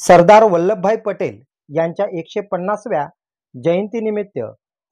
सरदार वल्लभभाई पटेल यांच्या 150व्या जयंतीनिमित्त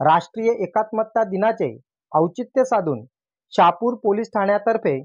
राष्ट्रीय एकात्मता दिनाचे औचित्य साधून शहापूर पोलीस ठाण्यातर्फे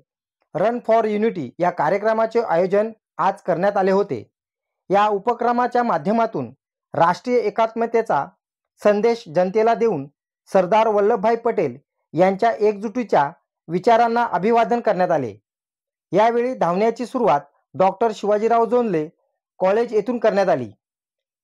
रन फॉर युनिटी या कार्यक्रमाचे आयोजन आज करण्यात आले होते। या उपक्रमाच्या माध्यमातून राष्ट्रीय एकात्मतेचा संदेश जनतेला देऊन सरदार वल्लभभाई पटेल यांच्या एकजुटीच्या विचारांना अभिवादन करण्यात आले। यावेळी धावण्याची सुरुवात डॉक्टर शिवाजीराव जोंधळे कॉलेज येथून करण्यात आली।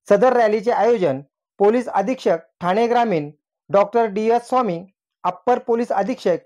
सदर रॅलीचे आयोजन पोलीस अधीक्षक ठाणे ग्रामीण डॉक्टर डी.एस. स्वामी, अप्पर पोलीस अधीक्षक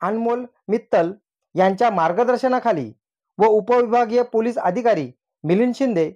अनमोल मित्तल यांच्या मार्गदर्शनाखाली व उपविभागीय पोलीस अधिकारी मिलिंद शिंदे,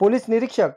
पोलीस निरीक्षक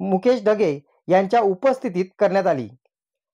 मुकेश ढगे यांच्या उपस्थितीत करण्यात आली।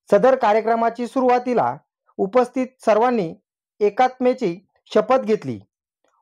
सदर कार्यक्रमाची सुरुवातीला उपस्थित सर्वांनी एकात्मतेची शपथ घेतली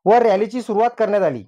व रॅलीची सुरुवात करण्यात आली।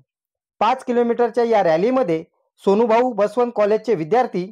5 किलोमीटरच्या या रॅलीमध्ये सोनूभाऊ बसवंत कॉलेजचे विद्यार्थी,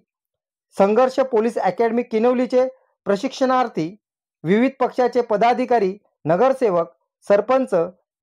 संघर्ष पोलीस अकॅडमी किनवलीचे प्रशिक्षणार्थी, विविध पक्षाचे पदाधिकारी, नगरसेवक, सरपंच,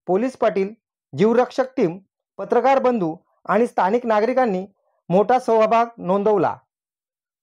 पोलीस पाटील, जीवरक्षक टीम, पत्रकार बंधू आणि स्थानिक नागरिकांनी मोठा सहभाग नोंदवला।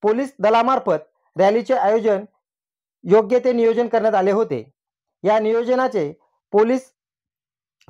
पोलीस दलामार्फत रॅलीचे आयोजन योग्य ते नियोजन करण्यात आले होते। या नियोजनाचे पोलीस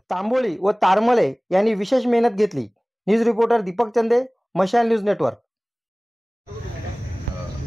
तांबोळी व तारमळे यांनी विशेष मेहनत घेतली। न्यूज रिपोर्टर दीपक चंदे, मशाल न्यूज नेटवर्क।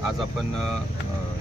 आज आपण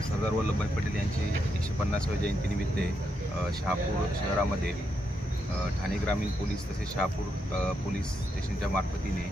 सरदार वल्लभभाई पटेल यांची 150व्या जयंतीनिमित्त शहापूर शहरामध्ये ठाणे ग्रामीण पोलीस तसेच शहापूर पोलीस स्टेशनच्या मार्फतीने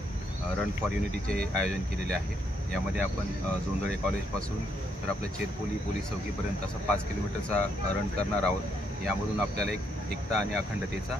रन फॉर युनिटीचे आयोजन केलेले आहे। यामध्ये आपण जोंधळे कॉलेजपासून तर आपल्या चेरपोली पोलीस चौकीपर्यंत असा 5 किलोमीटरचा रन करणार आहोत। यामधून आपल्याला एकता आणि अखंडतेचा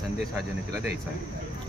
संदेश हा जनतेला द्यायचा आहे।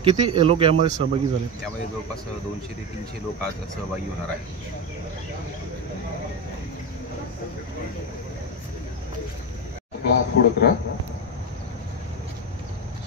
किती लोक यामध्ये सहभागी झाले? यामध्ये जवळपास 200 ते 300 लोक आज सहभागी होणार आहेत।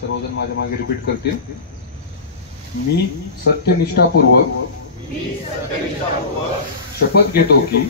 सर्वजण माझ्या मागे रिपीट करतील। मी सत्यनिष्ठापूर्वक शपथ घेतो की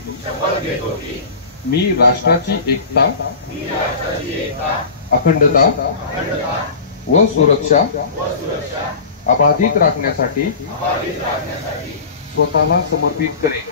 मी राष्ट्राची एकता, अखंडता व सुरक्षा अबाधित राखण्यासाठी स्वतःला समर्पित करेन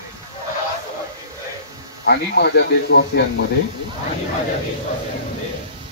आणि माझ्या देशवासियांमध्ये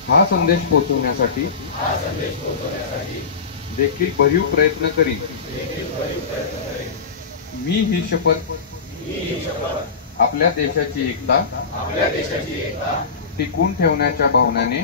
हा संदेश पोहोचवण्यासाठी देखील भरीव प्रयत्न करीन। मी ही शपथ आपल्या देशाची एकता टिकवून ठेवण्याच्या भावनेने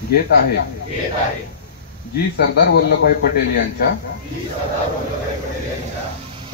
घेत आहे, जी सरदार वल्लभभाई पटेल यांच्या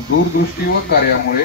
दूरदृष्टी व कार्यामुळे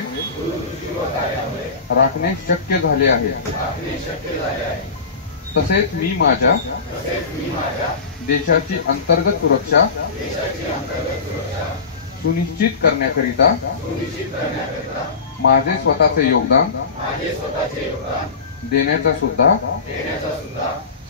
राखणे शक्य झाले आहे। तसेच मी माझ्या देशाची अंतर्गत सुरक्षा सुनिश्चित करण्याकरिता माझे स्वतःचे योगदान देण्याचा सुद्धा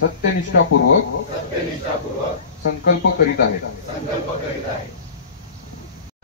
सत्यनिष्ठापूर्वक संकल्प करीत आहे।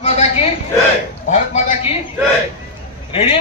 माता की जय, भारत माता की जय। Ready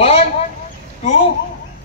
1 2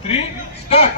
3 start.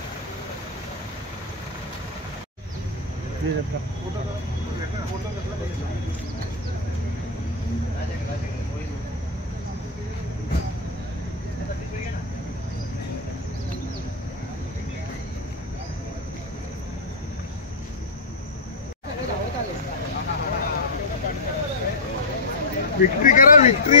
विक्ट्री करा, विक्ट्री।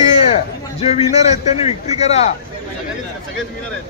जे विनर आहेत त्यांनी विक्ट्री करा। सगळेच विनर आहेत।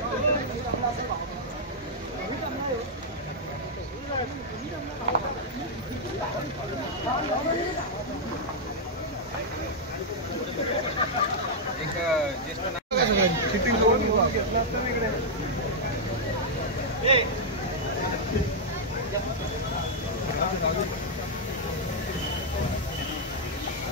किती लोन घेतला असता ना इकडे.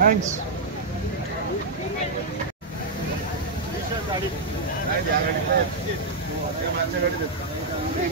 थँक्स. नाही त्या गाडीत माझ्या गाडीत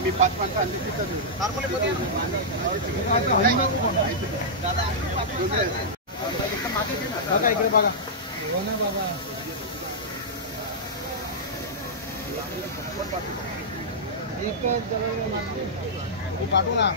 मी 5 माणसं आणली तिथं इकडे बघा. हो ना बाबा. एकच पाठवू ना.